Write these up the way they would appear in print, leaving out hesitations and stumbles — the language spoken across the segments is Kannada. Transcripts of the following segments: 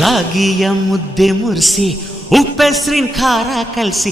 ರಾಗಿಯ ಮುದ್ದೆ ಮುರಿಸಿ ಉಪ್ಪೆಸರಿನ ಖಾರ ಕಲಸಿ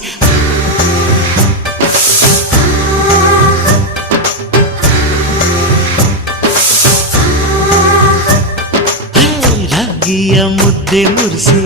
ರಾಗಿಯ ಮುದ್ದೆ ಮುರಿಸಿ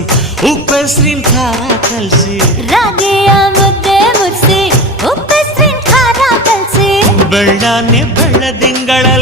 ಉಪ್ಪೆಸರಿನ ಖಾರ ಕಲಸಿ ರಾಗಿಯ ಮುದ್ದೆ ಮುರಿಸಿ ಉಪ್ಪೆಸರಿನ ಖಾರ ಕಲಸಿ ಬೆಳ್ಳನೆ ಬೆಳ್ಳದಿಂಗಳಲ್ಲುಂಡೆದ್ದು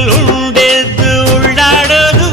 ಉಳ್ಳಾಡೋದು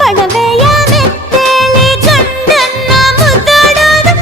ಬಣವೆಯ ಮೆತ್ತೇಲಿ ಗಂಡನ್ನ ಮುದ್ದಾಡೋದು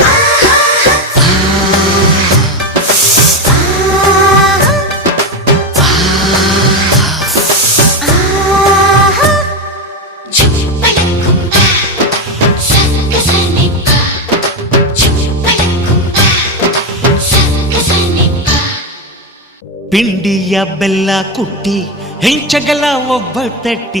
ಪಿಂಡಿಯ ಬೆಲ್ಲ ಕುಟ್ಟಿ ಹೆಂಚಗಲ ಒಬ್ಬ ತಟ್ಟಿ